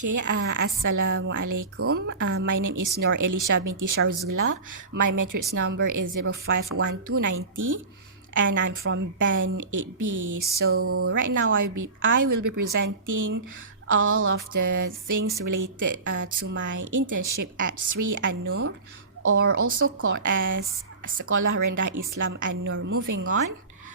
Okay, Assalamualaikum. My name is Ellesya binti Sharzula. My matrix number is 051290 and I'm from band 8B. So right now I will be presenting all of the things related to my internship at Sri An-Nur, or also called as Sekolah Rendah Islam An-Nur. Moving on,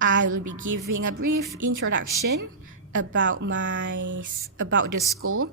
I will be giving a brief introduction about the school.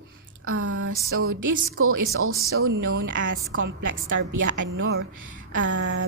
So this school is also known as Complex Tarbiyah An-Nur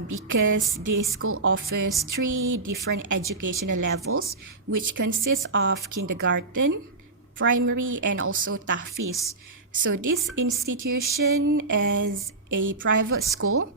because this school offers three different educational levels, which consists of kindergarten, primary, and also tahfiz. So this institution is a private school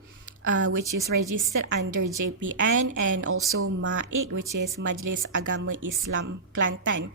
which is registered under JPN, and also MAIK, which is Majlis Agama Islam Kelantan.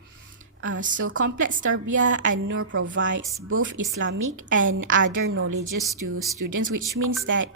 So Complex Tarbiyah An-Nur provides both Islamic and other knowledges to students, which means that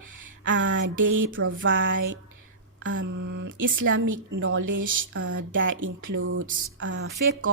they provide Islamic knowledge that includes fiqh,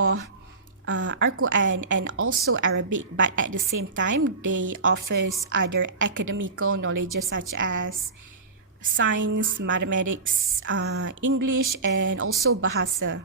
Al-Quran, and also Arabic, but at the same time they offers other academical knowledges such as science, mathematics, English, and also Bahasa.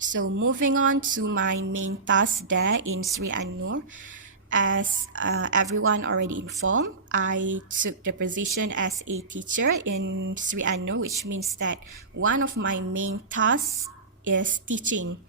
So moving on to my main task there in Sri An-Nur, as everyone already informed, I took the position as a teacher in Sri An-Nur, which means that one of my main tasks is teaching.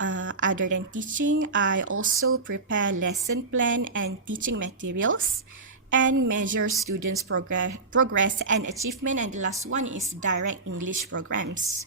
Other than teaching, I also prepare lesson plan and teaching materials and measure students' progress and achievement. And the last one is direct English programs.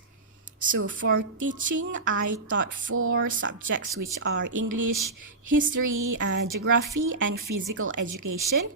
So for teaching, I taught 4 subjects, which are English, history, geography, and physical education.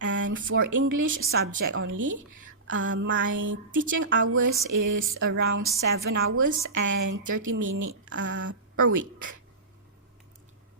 And for English subject only, my teaching hours is around 7 hours and 30 minutes per week.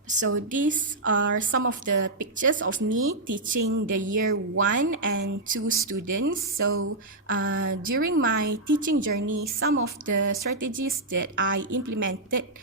So these are some of the pictures of me teaching the year 1 and 2 students. So during my teaching journey, some of the strategies that I implemented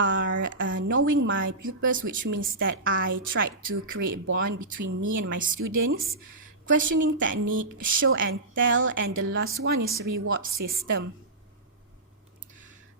are knowing my pupils, which means that I tried to create bond between me and my students, questioning technique, show and tell, and the last one is reward system.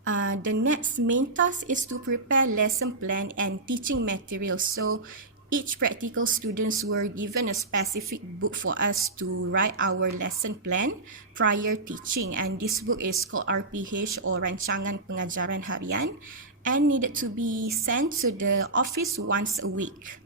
The next main task is to prepare lesson plan and teaching materials. So each practical students were given a specific book for us to write our lesson plan prior teaching, and this book is called RPH, or Rancangan Pengajaran Harian, and needed to be sent to the office once a week.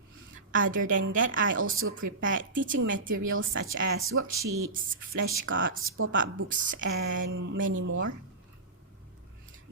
Other than that, I also prepared teaching materials such as worksheets, flashcards, pop-up books, and many more.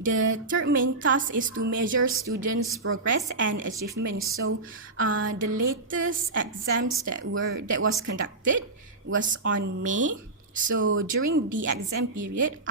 The third main task is to measure students' progress and achievement. So, the latest exams that was conducted was on May. So during the exam period,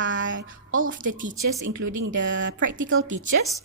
all of the teachers, including the practical teachers,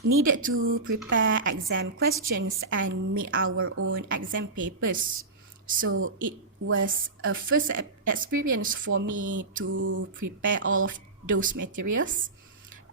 needed to prepare exam questions and make our own exam papers. So it was a first experience for me to prepare all of those materials.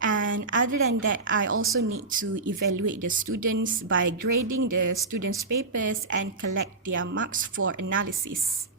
And other than that, I also need to evaluate the students by grading the students' papers and collect their marks for analysis.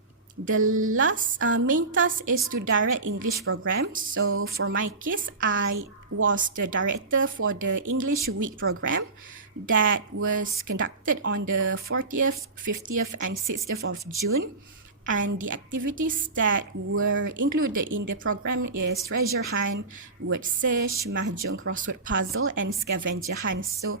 The last main task is to direct English program. So for my case, I was the director for the English Week program that was conducted on the 40th, 50th, and 60th of June. And the activities that were included in the program is treasure hunt, word search, mahjong crossword puzzle, and scavenger hunt. So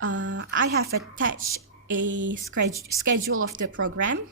I have attached a schedule of the program.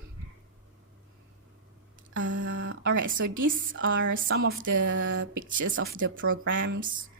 Alright, so these are some of the pictures of the programs.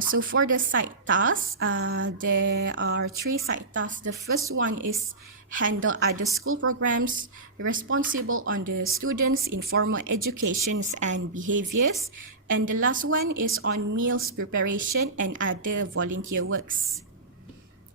So for the side tasks, there are 3 side tasks. The first one is handle other school programs, responsible on the students' informal educations and behaviors. And the last one is on meals preparation and other volunteer works.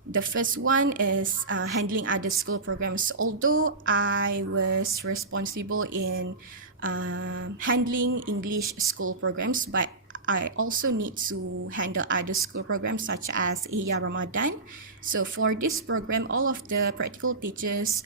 The first one is handling other school programs. Although I was responsible in handling English school programs, but I also need to handle other school programs such as Ihya Ramadan. So for this program, all of the practical teachers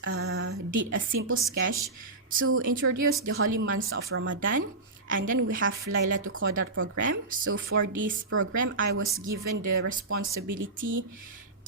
did a simple sketch to introduce the holy months of Ramadan. And then we have Laylatul Qadar program. So for this program, I was given the responsibility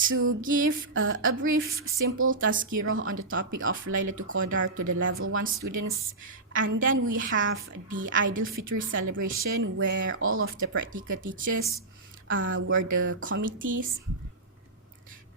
to give a brief, simple tazkirah on the topic of Laylatul Qadar to the level 1 students. And then we have the Eid al-Fitr celebration where all of the practical teachers were the committees.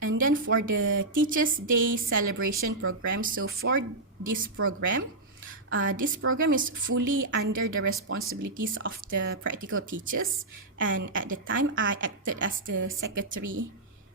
And then for the Teachers' Day celebration program, so for this program is fully under the responsibilities of the practical teachers. And at the time, I acted as the secretary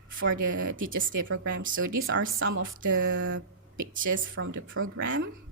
for the Teachers' Day program. So these are some of the pictures from the program.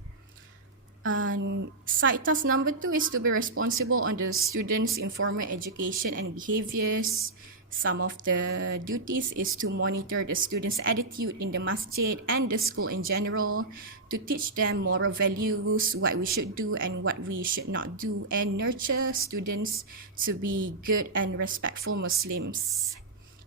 Side task number 2 is to be responsible on the students' informal education and behaviors. Some of the duties is to monitor the students' attitude in the masjid and the school in general, to teach them moral values, what we should do and what we should not do, and nurture students to be good and respectful Muslims.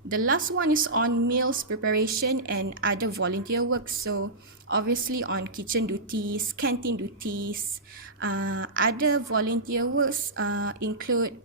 The last one is on meals preparation and other volunteer work. So obviously on kitchen duties, canteen duties. Other volunteer works include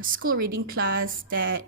school reading class that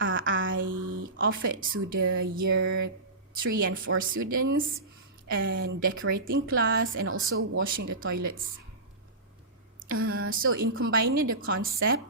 I offered to the year 3 and 4 students, and decorating class, and also washing the toilets. So in combining the concept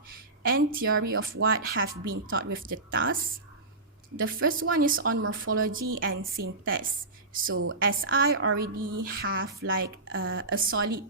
and theory of what have been taught with the task, the first one is on morphology and syntax. So as I already have like a solid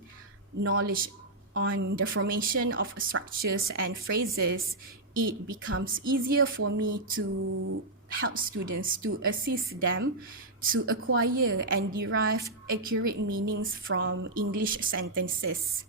knowledge on the formation of structures and phrases, it becomes easier for me to help students, to assist them to acquire and derive accurate meanings from English sentences.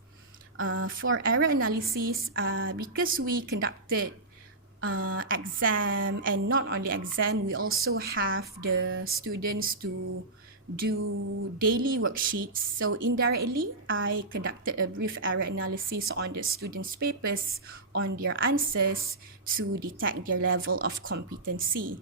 For error analysis, because we conducted exam, and not only exam, we also have the students to do daily worksheets. So indirectly, I conducted a brief error analysis on the students' papers, on their answers, to detect their level of competency.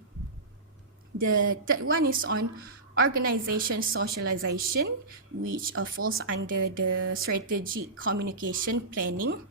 The third one is on organization socialization, which falls under the strategic communication planning.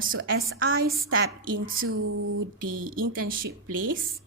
So as I step into the internship place,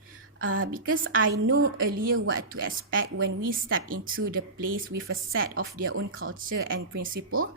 because I know earlier what to expect when we step into the place with a set of their own culture and principle,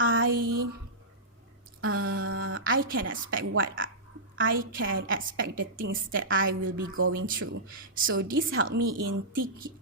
I can expect I can expect the things that I will be going through. So this helped me in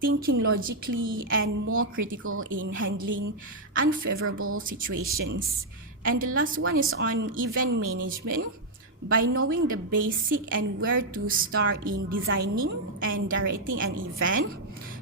thinking logically and more critical in handling unfavorable situations. And the last one is on event management. By knowing the basic and where to start in designing and directing an event,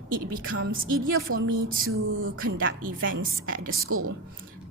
it becomes easier for me to conduct events at the school.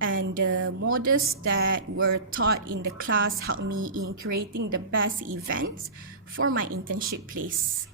And the models that were taught in the class helped me in creating the best events for my internship place.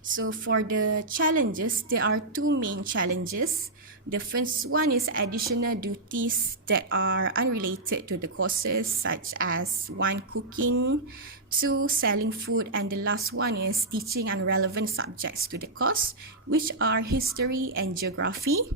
So for the challenges, there are two main challenges. The first one is additional duties that are unrelated to the courses, such as 1, cooking, 2, selling food, and the last one is teaching irrelevant subjects to the course, which are history and geography.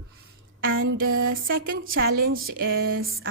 And the second challenge is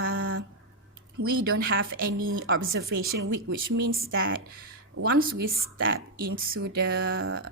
we don't have any observation week, which means that once we step into the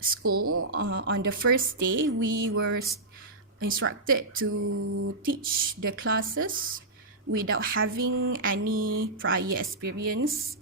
school on the first day, we were instructed to teach the classes without having any prior experience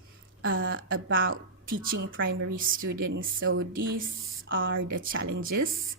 about teaching primary students. So these are the challenges.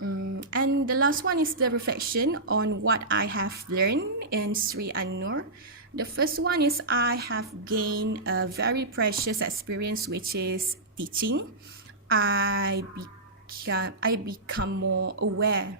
And the last one is the reflection on what I have learned in Sri An-Nur. The first one is I have gained a very precious experience, which is teaching. I become more aware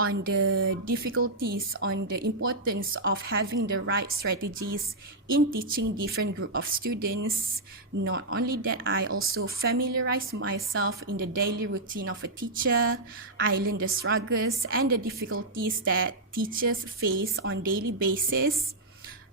on the difficulties, on the importance of having the right strategies in teaching different group of students. Not only that, I also familiarize myself in the daily routine of a teacher. I learn the struggles and the difficulties that teachers face on daily basis.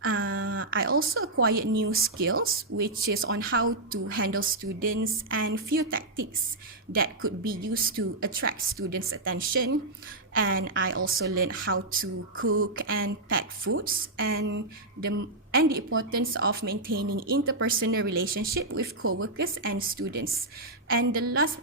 I also acquired new skills, which is on how to handle students and few tactics that could be used to attract students' attention. And I also learned how to cook and pack foods and the importance of maintaining interpersonal relationship with co-workers and students. And the last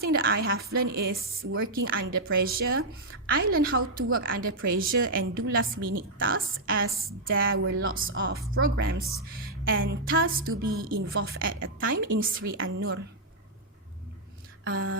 thing that I have learned is working under pressure. I learned how to work under pressure and do last minute tasks, as there were lots of programs and tasks to be involved at a time in Sri An-Nur.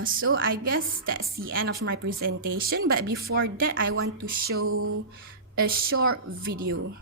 So I guess that's the end of my presentation, but before that I want to show a short video.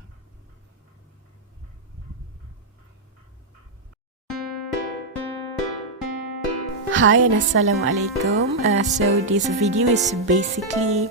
Hi and Assalamualaikum. So this video is basically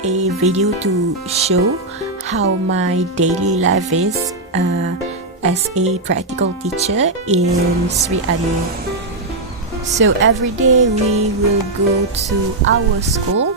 a video to show how my daily life is as a practical teacher in Sri An-Nur. So every day we will go to our school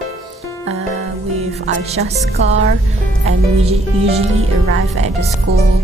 with Aisha's car, and we usually arrive at the school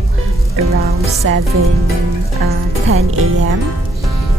around 7:10 a.m.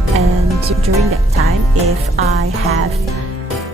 And during that time, if I have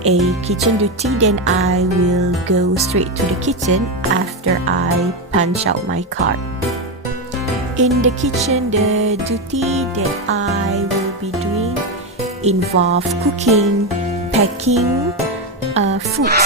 a kitchen duty, then I will go straight to the kitchen after I punch out my card. In the kitchen, the duty that I will be doing involve cooking, packing foods.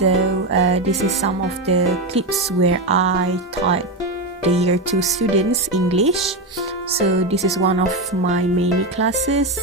So this is some of the clips where I taught the year 2 students English. So this is one of my many classes.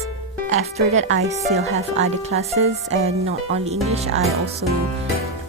After that, I still have other classes, and not only English, I also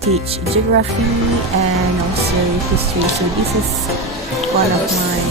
teach geography and also history. So this is one of my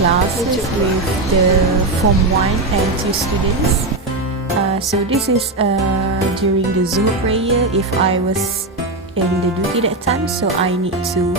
classes with the Form 1 and 2 students. So this is during the Zuhur prayer if I was in the duty that time, so I need to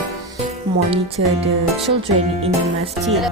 monitor the children in the masjid.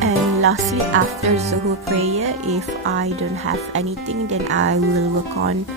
And lastly, after Zuhur prayer, if I don't have anything, then I will work on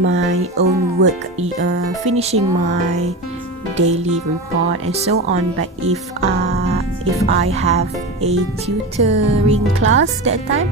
my own work, finishing my daily report and so on. But if I have a tutoring class that time,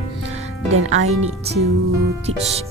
then I need to teach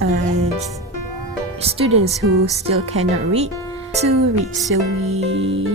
students who still cannot read to read. So me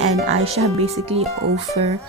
and Aisha basically offer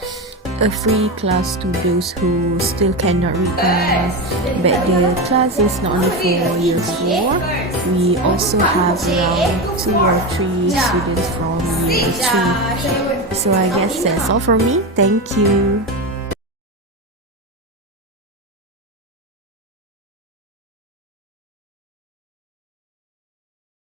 a free class to those who still cannot read. But the class is not only for year 4. We also have around 2 or 3 students from year 3. So I guess that's all from me. Thank you.